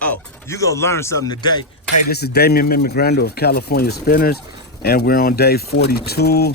Oh, you gonna learn something today. Hey, this is Damian Mimigrando of California Spinners, and we're on day 42.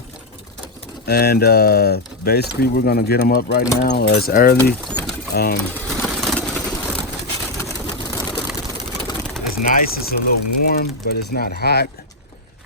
And basically, we're gonna get them up right now. It's early. It's nice. It's a little warm, but it's not hot.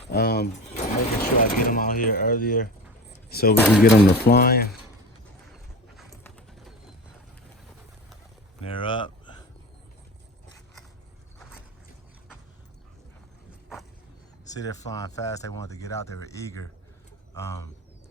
Making sure I get them out here earlier so we can get them to flying. They're up. See, they're flying fast. They wanted to get out. They were eager.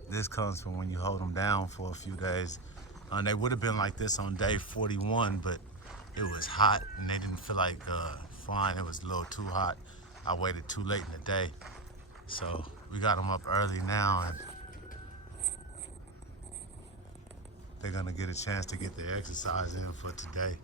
This comes from when you hold them down for a few days. They would have been like this on day 41, but it was hot and they didn't feel like flying. It was a little too hot. I waited too late in the day. So we got them up early now, and they're gonna get a chance to get their exercise in for today.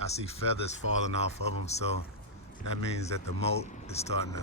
I see feathers falling off of them, so that means that the molt is starting to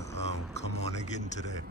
come on. They're getting to their,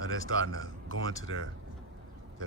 they're starting to go into their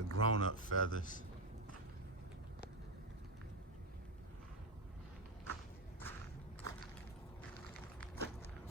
grown-up feathers.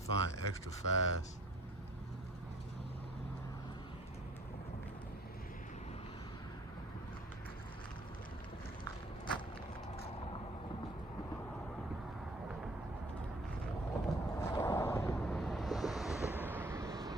Flying extra fast.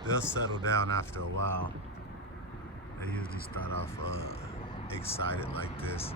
They'll settle down after a while. They usually start off excited like this.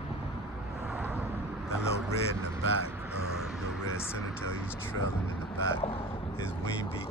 The little red in the back, little red senator, he's trailing in the back. His wing beak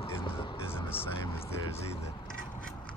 isn't the same as theirs either.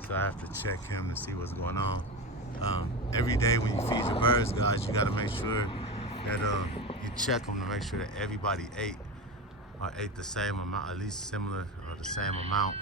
So I have to check him to see what's going on. Every day when you feed your birds, guys, you gotta make sure that you check them to make sure that everybody ate the same amount, at least similar or the same amount.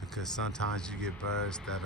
Because sometimes you get birds that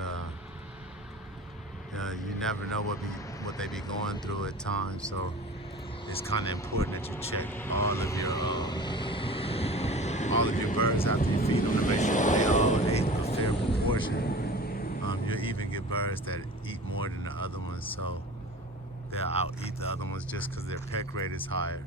you never know what they be going through at times. So it's kind of important that you check all of your birds after you feed them to make sure they all ate a fair proportion. You'll even get birds that eat more than the other ones, so they'll out-eat the other ones just because their peck rate is higher.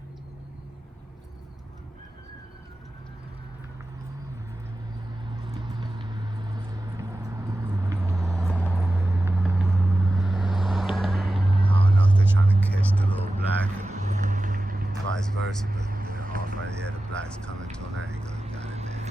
Vice versa, but they're off right here. The black's coming to them. There you go, you got it there.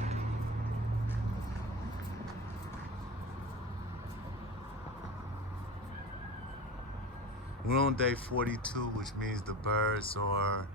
We're on day 42, which means the birds are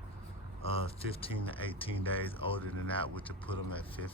15 to 18 days older than that, which would put them at 50,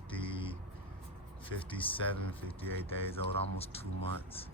57, 58 days old, almost 2 months.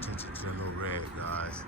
Attention to the little red, guys.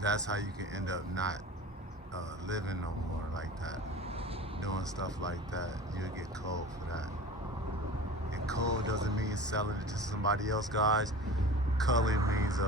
That's how you can end up not living no more like that. Doing stuff like that, you'll get cold for that. And cold doesn't mean selling it to somebody else, guys. Culling means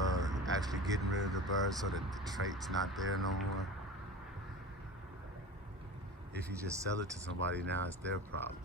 actually getting rid of the bird so that the trait's not there no more. If you just sell it to somebody now, it's their problem.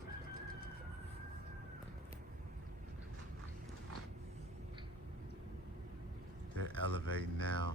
They're elevating now.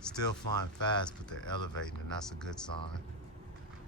Still flying fast, but they're elevating, and that's a good sign.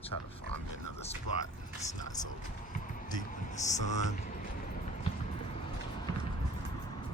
Try to find me another spot. It's not so deep in the sun.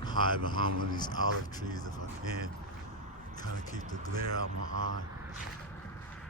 Hide behind one of these olive trees if I can. Kind of keep the glare out of my eye.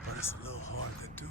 But it's a little hard to do.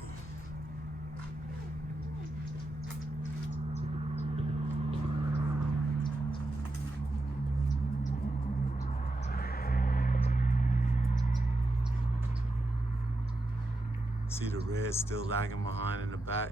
See the red still lagging behind in the back?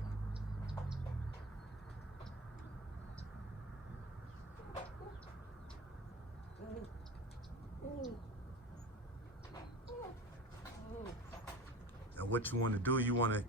And what you want to do, you want to,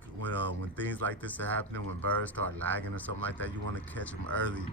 when things like this are happening, when birds start lagging or something like that, you want to catch them early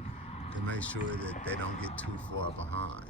to make sure that they don't get too far behind.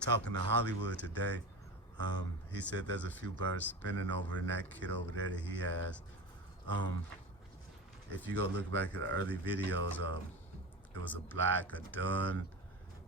talking to Hollywood today. He said there's a few birds spinning over in that kit over there that he has. If you go look back at the early videos, it was a black, a dun,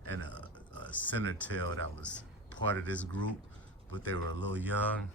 and a center tail that was part of this group, but they were a little young,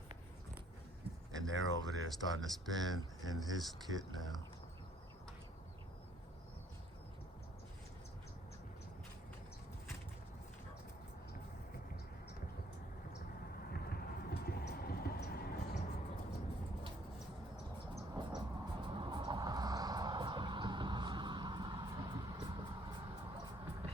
and they're over there starting to spin in his kit now.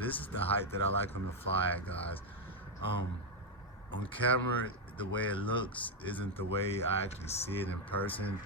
This is the height that I like them to fly at, guys. On camera, the way it looks isn't the way I actually see it in person.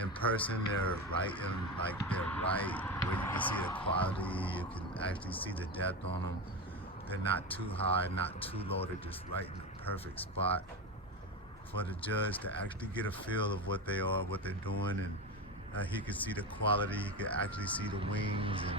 In person, they're right where you can see the quality. You can actually see the depth on them. They're not too high, not too low. They're just right in the perfect spot for the judge to actually get a feel of what they are, what they're doing, and he can see the quality. He can actually see the wings, and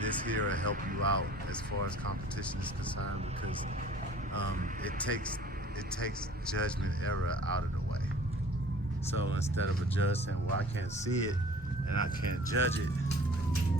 this here will help you out as far as competition is concerned, because it takes judgment error out of the way. So instead of a judge saying, well, I can't see it and I can't judge it,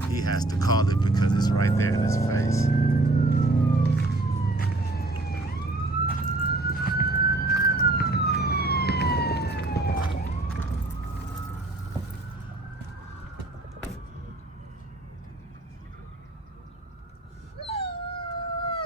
he has to call it because it's right there in his face.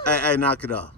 Hey, knock it off.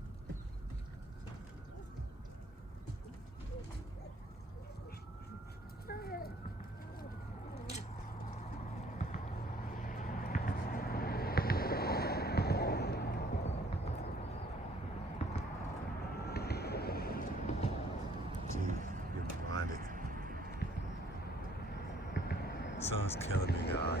Sun's killing me, guys.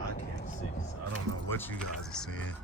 I can't see, so I don't know what you guys are seeing.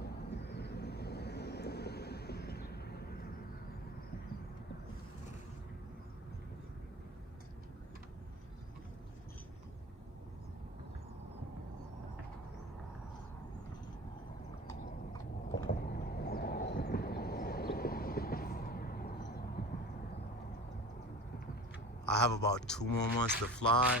I have about 2 more months to fly,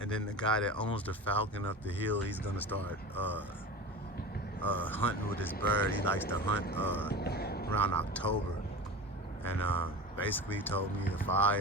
and then the guy that owns the Falcon up the hill, he's gonna start hunting with his bird. He likes to hunt around October, and basically he told me if I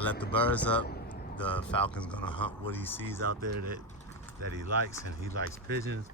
let the birds up, the Falcon's gonna hunt what he sees out there that he likes, and he likes pigeons.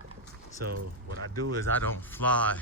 So what I do is I don't fly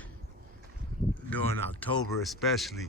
during October, especially,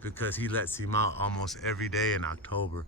because he lets him out almost every day in October.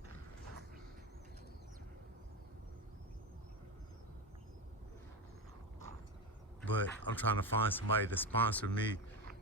But I'm trying to find somebody to sponsor me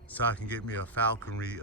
so I can get me a falconry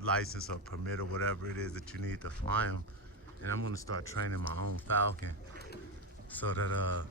license or permit or whatever it is that you need to fly them. And I'm gonna start training my own falcon so that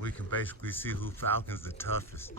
we can basically see who falcon's the toughest.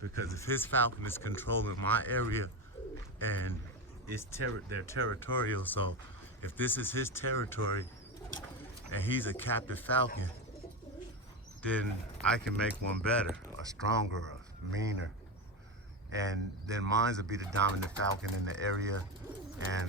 Because if his falcon is controlling my area, and they're territorial, so if this is his territory and he's a captive falcon, then I can make one better, a stronger, a meaner, and then mine will be the dominant falcon in the area, and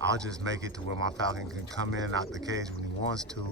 I'll just make it to where my falcon can come in and out the cage when he wants to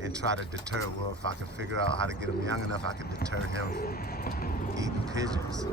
and try to deter. Well, if I can figure out how to get him young enough, I can deter him from eating pigeons.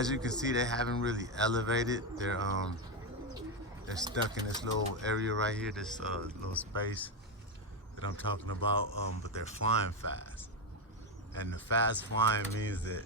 As you can see, they haven't really elevated. They're stuck in this little area right here, this little space that I'm talking about, but they're flying fast. And the fast flying means that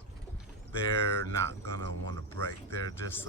they're not gonna want to break. They're just,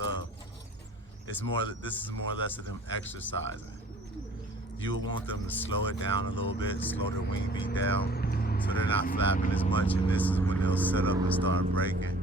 this is more or less of them exercising. You will want them to slow it down a little bit, slow their wing beat down, so they're not flapping as much, and this is when they'll set up and start breaking.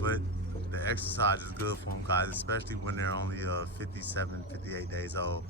But the exercise is good for them, guys, especially when they're only 57, 58 days old.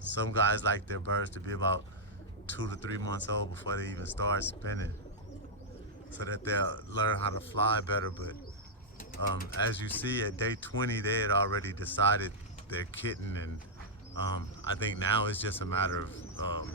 Some guys like their birds to be about 2 to 3 months old before they even start spinning, so that they'll learn how to fly better. But as you see, at day 20, they had already decided their kitten, and I think now it's just a matter of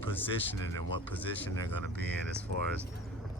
positioning and what position they're going to be in as far as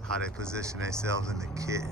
how they position themselves in the kit.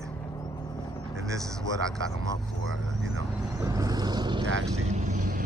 And this is what I got them up for, you know, to actually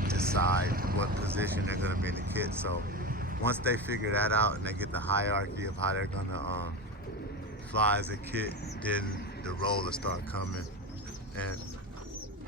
decide what position they're going to be in the kit. So once they figure that out and they get the hierarchy of how they're going to fly as a kit, then the roll will start coming, and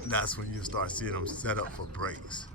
that's when you start seeing them set up for breaks,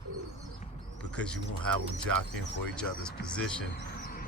because you won't have them jockeying for each other's position.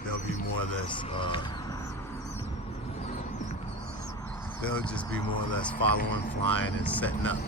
They'll be more or less, they'll just be more or less following, flying, and setting up.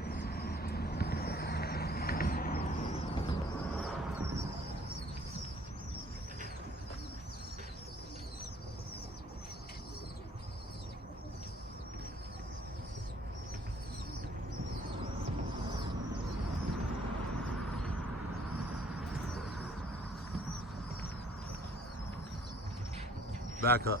Back up.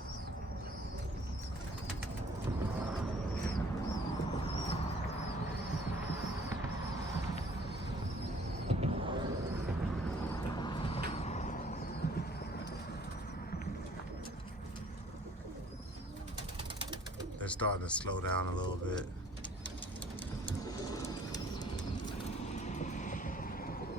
They're starting to slow down a little bit.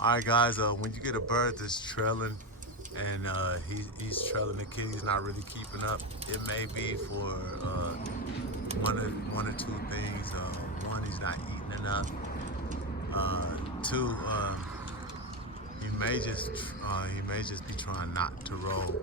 All right, guys, when you get a bird that's trailing and he's trailing the kid, he's not really keeping up, it may be for one or two things. One, he's not eating enough. Two, he may just be trying not to roll.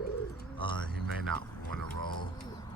He may not want to roll,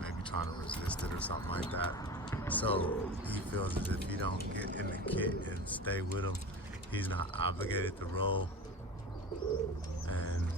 maybe trying to resist it or something like that. So he feels as if he don't get in the kit and stay with him, he's not obligated to roll. And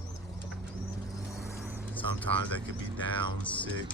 sometimes they could be down, sick.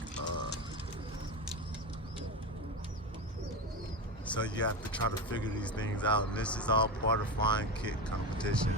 So you have to try to figure these things out. And this is all part of flying kit competition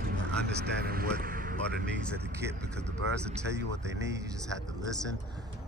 and understanding what are the needs of the kit, because the birds will tell you what they need. You just have to listen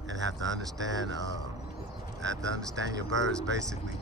and have to understand your birds, basically.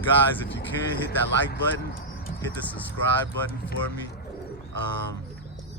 Guys, if you can, hit that like button, hit the subscribe button for me.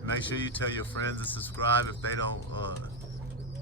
Make sure you tell your friends to subscribe if they don't,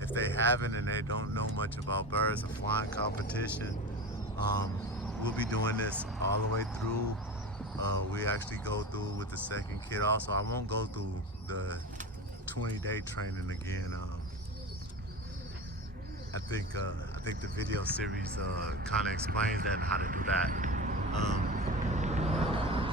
if they haven't and they don't know much about birds and flying competition. We'll be doing this all the way through. We actually go through with the second kid also. I won't go through the 20-day training again. I think the video series kind of explains that and how to do that.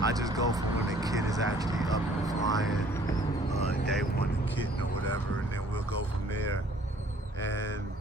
I just go from when the kid is actually up and flying, day one, the kitten or whatever, and then we'll go from there. And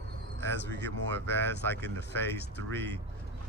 as we get more advanced, like in the phase 3,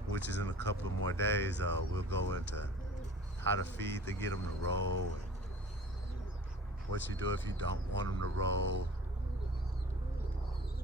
which is in a couple of more days, we'll go into how to feed to get them to roll, what you do if you don't want them to roll,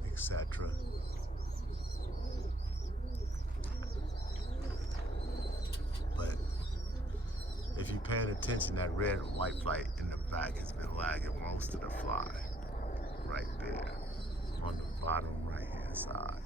etc. But if you're paying attention, that red and white flight in the back has been lagging most of the fly, right there on the bottom right hand side.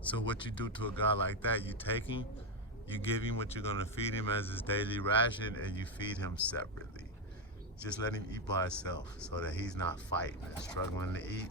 So what you do to a guy like that, you take him, you give him what you're gonna feed him as his daily ration, and you feed him separately. Just let him eat by himself so that he's not fighting and struggling to eat.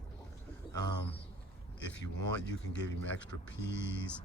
If you want, you can give him extra peas,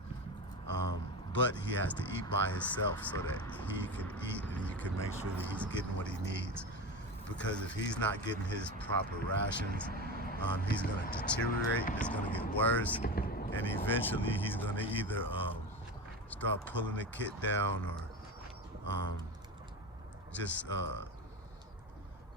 but he has to eat by himself so that he can eat and you can make sure that he's getting what he needs. Because if he's not getting his proper rations, he's gonna deteriorate, it's gonna get worse, and eventually he's gonna either start pulling the kit down or just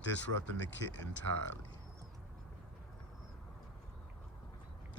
disrupting the kit entirely.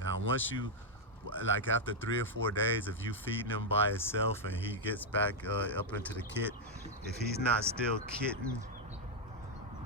Now, once you, like after 3 or 4 days, if you feeding him by himself and he gets back up into the kit, if he's not still kitting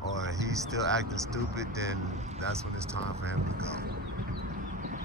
or he's still acting stupid, then that's when it's time for him to go.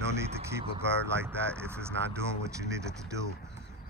No need to keep a bird like that if it's not doing what you need it to do.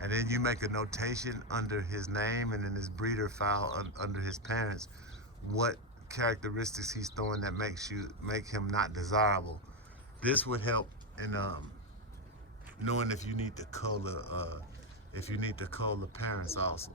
And then you make a notation under his name and in his breeder file under his parents what characteristics he's throwing that make him not desirable. This would help in knowing if you need to cull the parents also.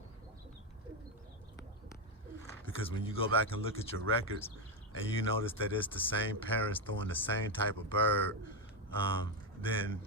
Because when you go back and look at your records and you notice that it's the same parents throwing the same type of bird, then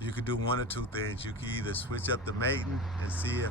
you could do one or two things. You could either switch up the mating and see if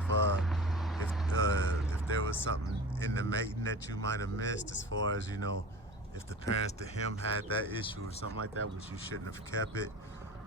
there was something in the mating that you might have missed, as far as, you know, if the parents to him had that issue or something like that, which you shouldn't have kept it.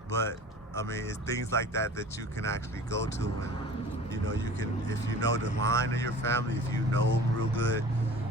But I mean, it's things like that that you can actually go to, and you know, you can, if you know the line of your family, if you know them real good,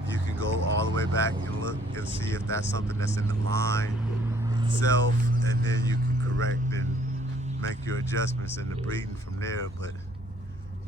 you can go all the way back and look and see if that's something that's in the line itself, and then you can correct and make your adjustments in the breeding from there. But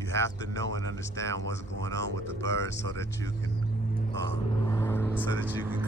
you have to know and understand what's going on with the bird so that you can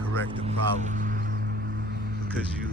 correct the problem. Because you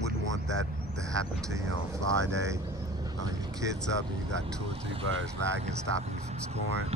wouldn't want that to happen to you on fly day. Your kid's up and you got 2 or 3 birds lagging, stopping you from scoring.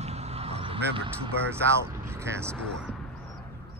Remember, 2 birds out, you can't score.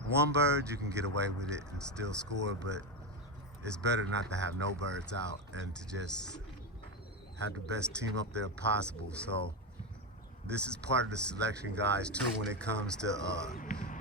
1 bird, you can get away with it and still score, but it's better not to have no birds out and to just have the best team up there possible. So this is part of the selection, guys, too, when it comes to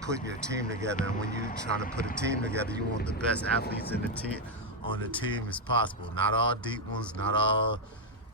putting your team together. And when you're trying to put a team together, you want the best athletes in the team on the team as possible. Not all deep ones, not all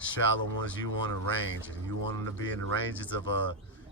shallow ones. You want a range, and you want them to be in the ranges of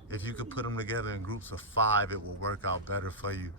if you could put them together in groups of 5, it will work out better for you.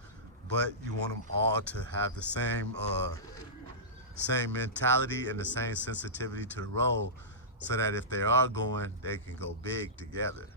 But you want them all to have the same mentality and the same sensitivity to the role, so that if they are going, they can go big together.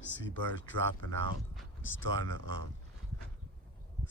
See birds dropping out, starting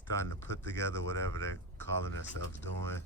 to put together whatever they're calling themselves doing.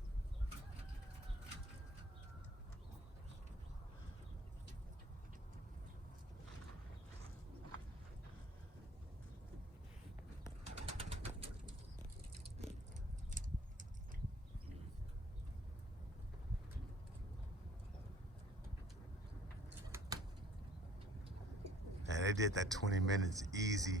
And they did that 20 minutes easy,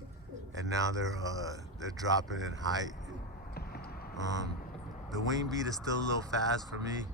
and now they're dropping in height. The wing beat is still a little fast for me,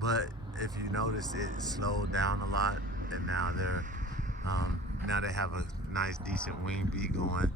but if you notice, it slowed down a lot, and now now they have a nice, decent wing beat going,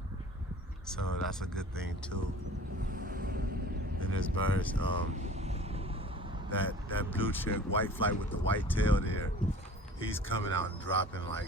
so that's a good thing too. And there's birds That blue chick, white flight with the white tail there, he's coming out and dropping like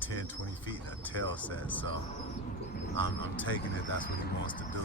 10, 20 feet in a tail set. So I'm taking it, that's what he wants to do.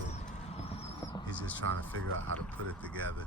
He's just trying to figure out how to put it together.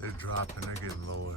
They're dropping, they're getting lower.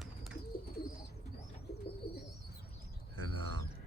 And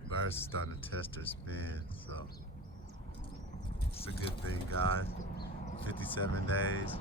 birds are starting to test their spin, so it's a good thing, guys. 57 days,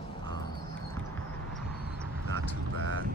not too bad.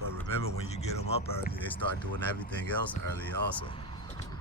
But remember, when you get them up early, they start doing everything else early also.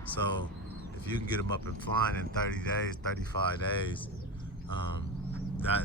So if you can get them up and flying in 30 days, 35 days,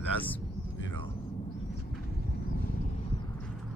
that's, you know,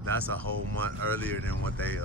that's a whole month earlier than what they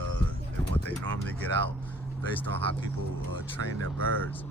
normally get out, based on how people train their birds.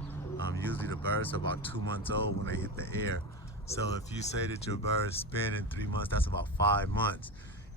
Usually the birds are about 2 months old when they hit the air. So if you say that your birds spin in 3 months, that's about 5 months.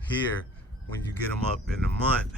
Here, when you get them up in a month,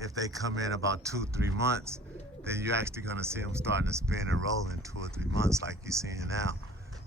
if they come in about 2-3 months, then you're actually gonna see them starting to spin and roll in 2 or 3 months like you're seeing now.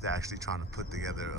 They're actually trying to put together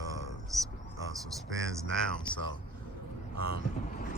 some spins now. So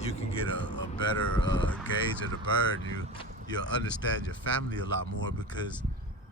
you can get a better gauge of the bird. You'll understand your family a lot more, because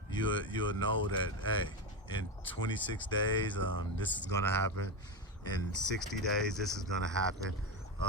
you'll know that, hey, in 26 days, this is gonna happen. In 60 days, this is gonna happen.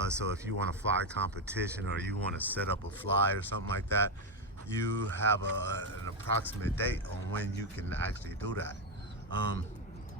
So if you want to fly competition, or you want to set up a fly or something like that, you have an approximate date on when you can actually do that.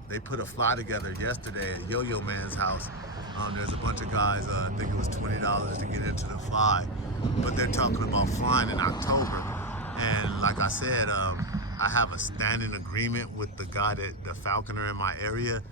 They put a fly together yesterday at Yo-Yo Man's house. There's a bunch of guys, I think it was $20 to get into the fly, but they're talking about flying in October. And like I said, I have a standing agreement with the guy, the falconer in my area,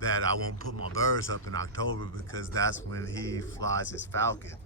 that I won't put my birds up in October, because that's when he flies his falcon.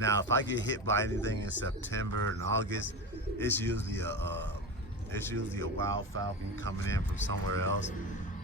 Now, if I get hit by anything in September and August, it's usually a wild falcon coming in from somewhere else,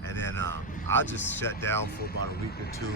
and then I'll just shut down for about a week or two,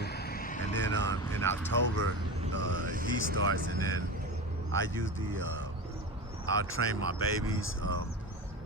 and then in October he starts, and then I usually I'll train my babies.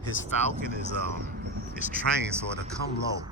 His falcon is trained, so it'll come low.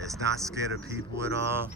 It's not scared of people at all,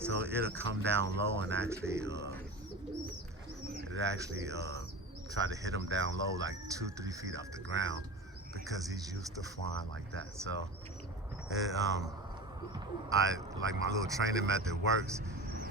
so it'll come down low and actually try to hit him down low, like 2-3 feet off the ground, because he's used to flying like that. So I like my little training method works,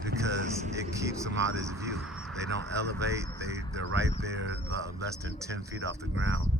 because it keeps them out of his view. They don't elevate, they're right there, less than 10 feet off the ground,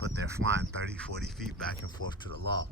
but they're flying 30-40 feet back and forth to the loft.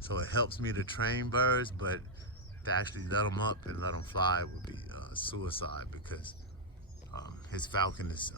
So it helps me to train birds, but to actually let him up and let him fly would be suicide, because his falcon is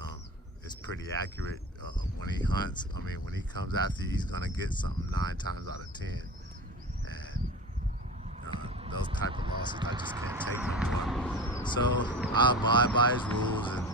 pretty accurate when he hunts. I mean, when he comes after you, he's gonna get something 9 times out of 10. And those type of losses, I just can't take them. So I abide by his rules, and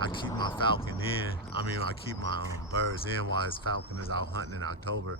I keep my falcon in. I mean, I keep my birds in while his falcon is out hunting in October.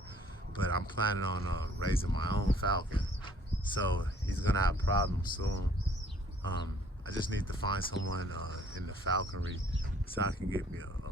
But I'm planning on raising my own falcon, so he's gonna have problems soon. I just need to find someone in the falconry so I can get me a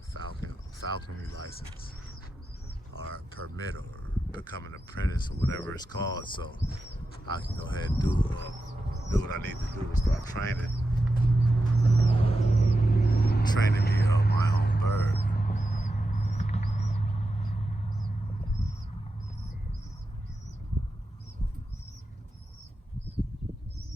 falconry license or a permit or become an apprentice or whatever it's called, so I can go ahead and do what I need to do to start training me my own bird.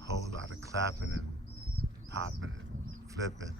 Whole lot of clapping and popping and flipping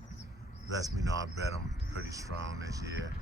lets me know I bet I'm pretty strong this year.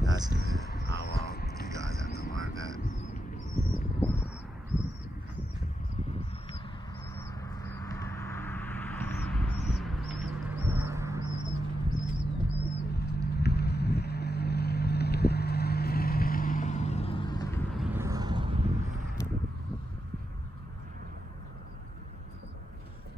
That's it. Well, you guys have to learn that.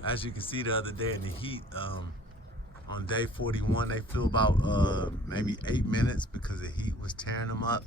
As you can see, the other day in the heat, on day 41, they flew about maybe 8 minutes because the heat was tearing them up.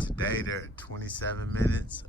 Today they're at 27 minutes.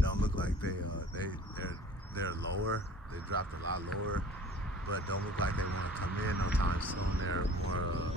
Don't look like they're lower. They dropped a lot lower, but don't look like they want to come in no time soon. They're more.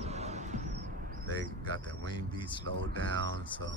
They got that wing beat slowed down, so.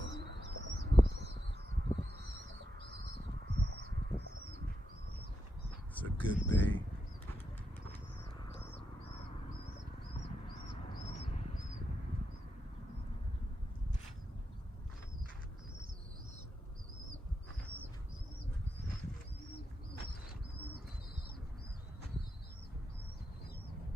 It's a good thing.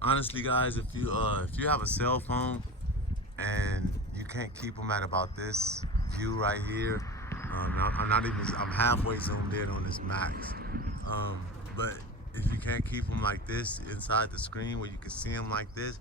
Honestly, guys, if you have a cell phone and you can't keep them at about this view right here, I'm halfway zoomed in on this max. But if you can't keep them like this inside the screen where you can see them like this,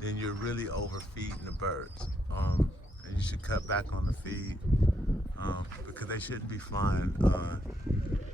then you're really overfeeding the birds. And you should cut back on the feed because they shouldn't be flying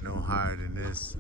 no higher than this.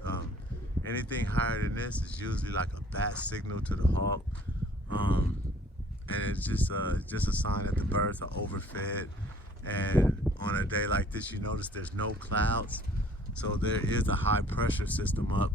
Anything higher than this is usually like a bat signal to the hawk, and it's just a sign that the birds are overfed. And on a day like this, you notice there's no clouds, so there is a high pressure system up,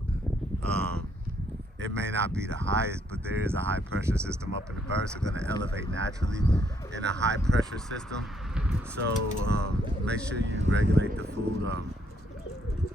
It may not be the highest, but there is a high pressure system up in the birds. They're going to elevate naturally in a high pressure system. So make sure you regulate the food.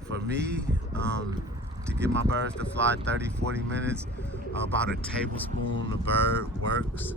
For me, to get my birds to fly 30, 40 minutes, about a tablespoon a bird works.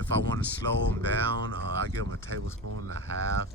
If I want to slow them down, I give them a tablespoon and a half.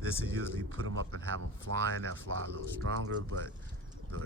This will usually put them up and have them flying. They'll fly a little stronger, but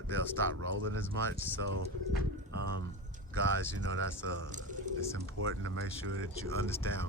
they'll stop rolling as much. So, guys, you know it's important to make sure that you understand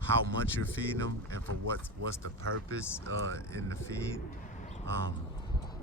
how much you're feeding them and for what's the purpose in the feed. Um,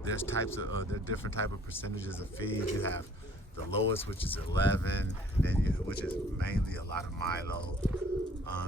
there's different type of percentages of feed. You have the lowest, which is 11, and then which is mainly a lot of Milo.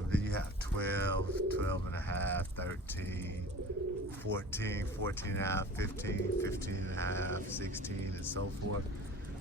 Then you have 12, 12 and a half, 13, 14, 14 and a half, 15, 15 and a half, 16, and so forth.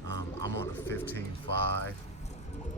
I'm on a 15.5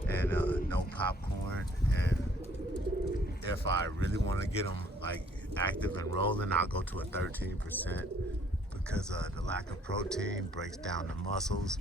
and no popcorn. And if I really want to get them like active and rolling, I'll go to a 13% because the lack of protein breaks down the muscles,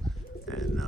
and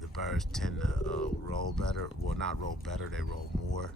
the birds tend to roll better. Well, not roll better, they roll more.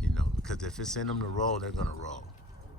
You know, because if it's in them to roll, they're gonna roll,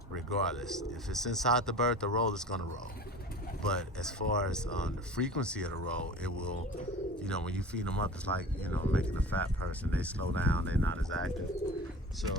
regardless. If it's inside the bird to roll, it's gonna roll. But as far as the frequency of the roll, it will, you know, when you feed them up, it's like, you know, making a fat person. They slow down, they're not as active. So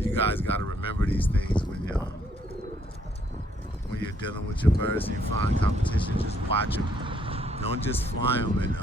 you guys got to remember these things when you're dealing with your birds and you're flying competition. Just watch them. Don't just fly them and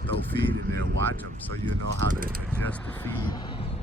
throw feed in there. Watch them so you know how to adjust the feed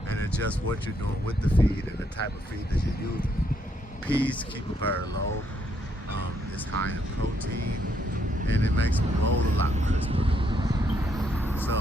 and adjust what you're doing with the feed and the type of feed that you're using. Peas keep a bird low. It's high in protein and it makes them roll a lot crisper. So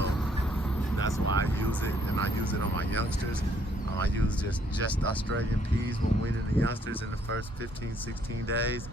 that's why I use it, and I use it on my youngsters. I use just Australian peas when weaning the youngsters in the first 15, 16 days.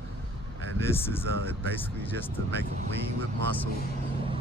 And this is basically just to make them lean with muscle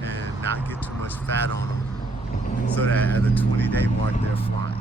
and not get too much fat on them so that at the 20-day mark, they're flying.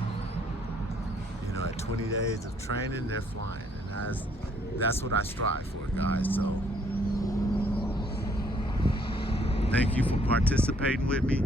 You know, at 20 days of training, they're flying. And that's what I strive for, guys. So thank you for participating with me.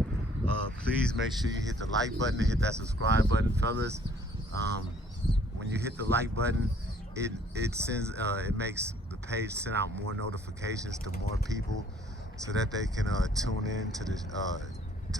Please make sure you hit the like button and hit that subscribe button, fellas. When you hit the like button, it makes the page send out more notifications to more people, so that they can tune in to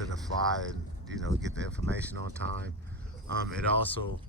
the fly and, you know, get the information on time. It also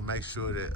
makes sure that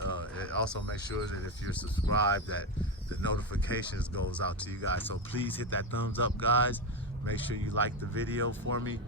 if you're subscribed, that the notifications goes out to you guys. So please hit that thumbs up, guys. Make sure you like the video for me.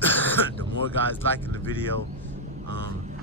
The more guys liking the video,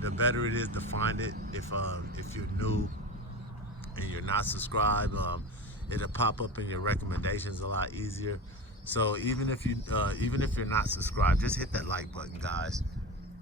the better it is to find it. If you're new and you're not subscribed, it'll pop up in your recommendations a lot easier. So even if you're not subscribed, just hit that like button, guys.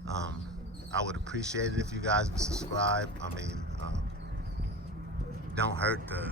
I would appreciate it if you guys would subscribe. I mean, don't hurt to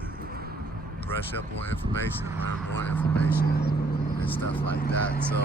brush up on information, learn more information and stuff like that. So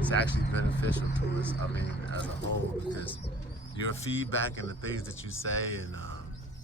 it's actually beneficial to us, I mean, as a whole, because your feedback and the things that you say and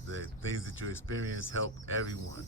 the things that you experience help everyone.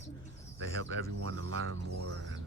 They help everyone to learn more and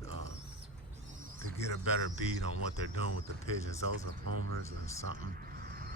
to get a better beat on what they're doing with the pigeons. Those are homers or something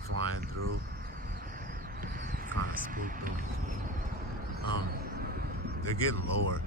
flying through. Kind of spooked them. They're getting lower,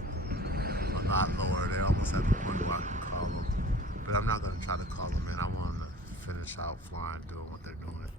a lot lower. They almost at the point where I can call them. But I'm not going to try to call them in. I want them to finish out flying, doing what they're doing.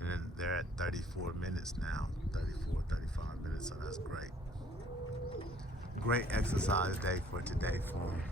And then they're at 34 minutes now, 34, 35 minutes, so that's great. Great exercise day for today for them.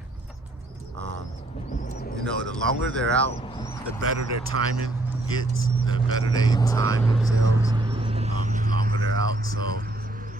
You know, the longer they're out, the better their timing gets, the better they time themselves, the longer they're out. So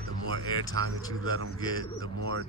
the more air time that you let them get, the more,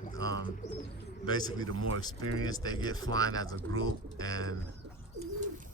basically the more experience they get flying as a group, and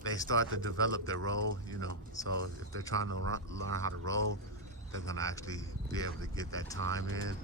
they start to develop their role, you know. So if they're trying to learn how to roll, they're gonna actually be able to get that time in.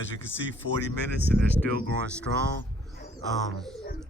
As you can see, 40 minutes and they're still growing strong.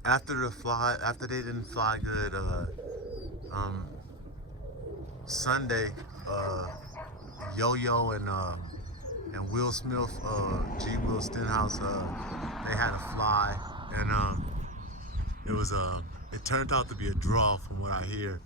After they didn't fly good um, Sunday, Yo-Yo and Will Smith, G. Will Stenhouse, they had a fly, and it turned out to be a draw from what I hear.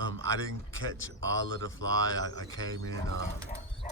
I didn't catch all of the fly. I came in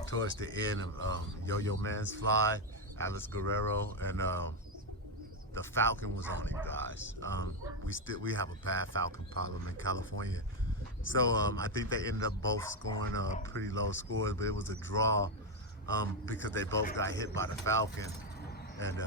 towards the end of Yo-Yo Man's fly, Alex Guerrero, and the falcon was on him, guys. We have a bad falcon problem in California, so I think they ended up both scoring pretty low scores, but it was a draw because they both got hit by the falcon, and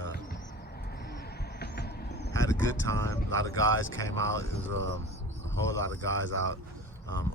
had a good time. A lot of guys came out. It was a whole lot of guys out,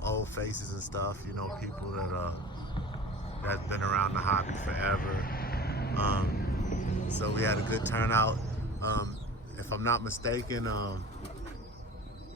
old faces and stuff. You know, people that's been around the hobby forever. So we had a good turnout. If I'm not mistaken,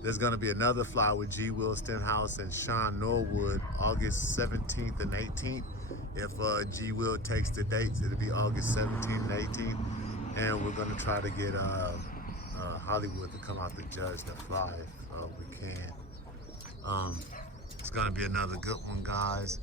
there's going to be another fly with G. Will Stenhouse and Sean Norwood August 17th and 18th. If G. Will takes the dates, it'll be August 17th and 18th. And we're going to try to get Hollywood to come out to judge the fly if we can. It's going to be another good one, guys.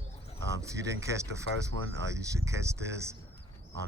If you didn't catch the first one, you should catch this.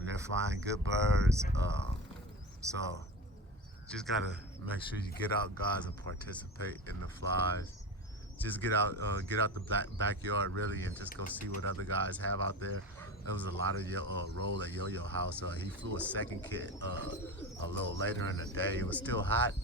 They're flying good birds. So just gotta make sure you get out, guys, and participate in the flies. Just get out the backyard really, and just go see what other guys have out there. There was a lot of roll at Yo-Yo house. He flew a second kit a little later in the day. It was still hot,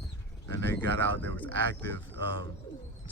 and they got out. They was active.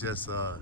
Just a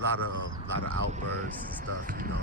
lot of outbursts and stuff. You know,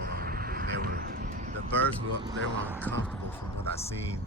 the birds were uncomfortable from what I seen.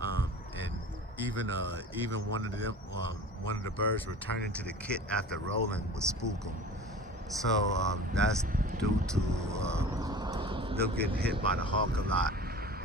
And even one of the birds returning to the kit after rolling would spook them. So that's due to them getting hit by the hawk a lot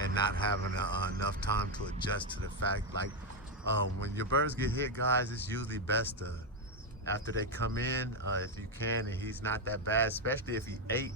and not having enough time to adjust to the fact, like when your birds get hit, guys, it's usually best to, after they come in, if you can, and he's not that bad, especially if he ate,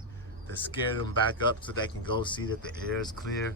to scare them back up so they can go see that the air is clear.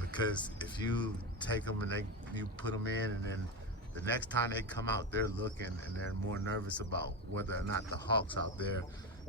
Because if you take them and you put them in, and then the next time they come out, they're looking and they're more nervous about whether or not the hawk's out there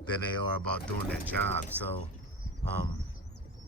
than they are about doing their job. So,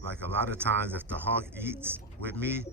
like a lot of times, if the hawk eats with me,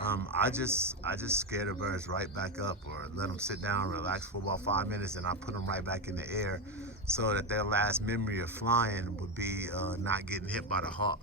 I just scare the birds right back up, or let them sit down, relax for about 5 minutes, and I put them right back in the air, so that their last memory of flying would be not getting hit by the hawk.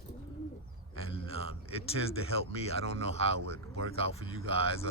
And it tends to help me. I don't know how it would work out for you guys,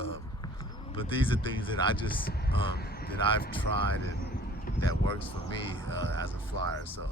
but these are things that that I've tried and that works for me as a flyer. So,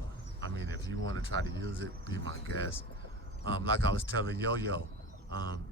I mean, if you want to try to use it, be my guest. Like I was telling Yo-Yo,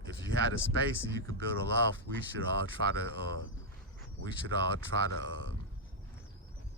if you had a space and you could build a loft, we should all try to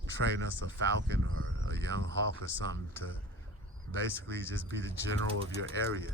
train us a falcon or a young hawk or something to basically just be the general of your area.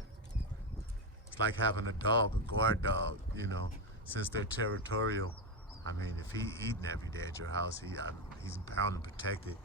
It's like having a dog, a guard dog, you know, since they're territorial. I mean, if he's eating every day at your house, he's bound to protect it.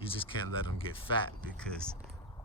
You just can't let him get fat, because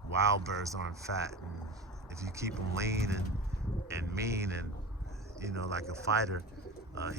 wild birds aren't fat. And if you keep him lean and mean and, you know, like a fighter,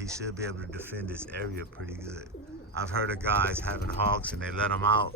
he should be able to defend his area pretty good. I've heard of guys having hawks and they let them out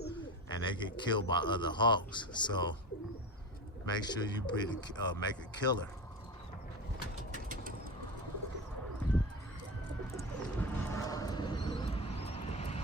and they get killed by other hawks. So make sure you make a killer.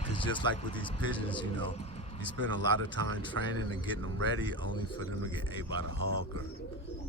Because just like with these pigeons, you know, you spend a lot of time training and getting them ready only for them to get ate by the hawk, or,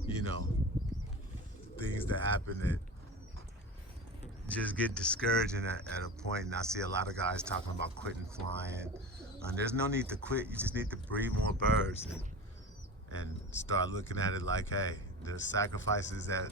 you know, things that happen that just get discouraging at a point. And I see a lot of guys talking about quitting flying. There's no need to quit. You just need to breed more birds and start looking at it like, hey, the sacrifices that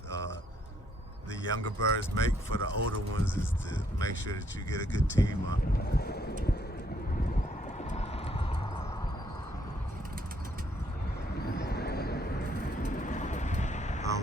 the younger birds make for the older ones is to make sure that you get a good team up.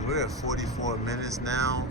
We're at 44 minutes now,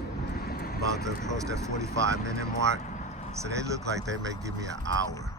about to approach that 45-minute mark. So they look like they may give me an hour.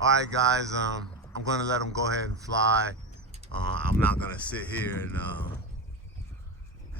All right, guys, I'm gonna let them go ahead and fly. I'm not gonna sit here and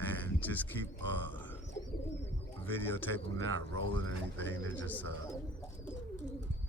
and just keep videotape them. They're not rolling or anything. They're just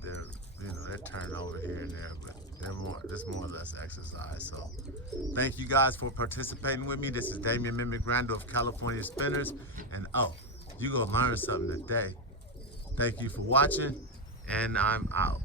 they're they're turned over here and there, but they're more or less exercise. So thank you guys for participating with me. This is Damian Mimic Grando of California Spinners, and you gonna learn something today. Thank you for watching, and I'm out.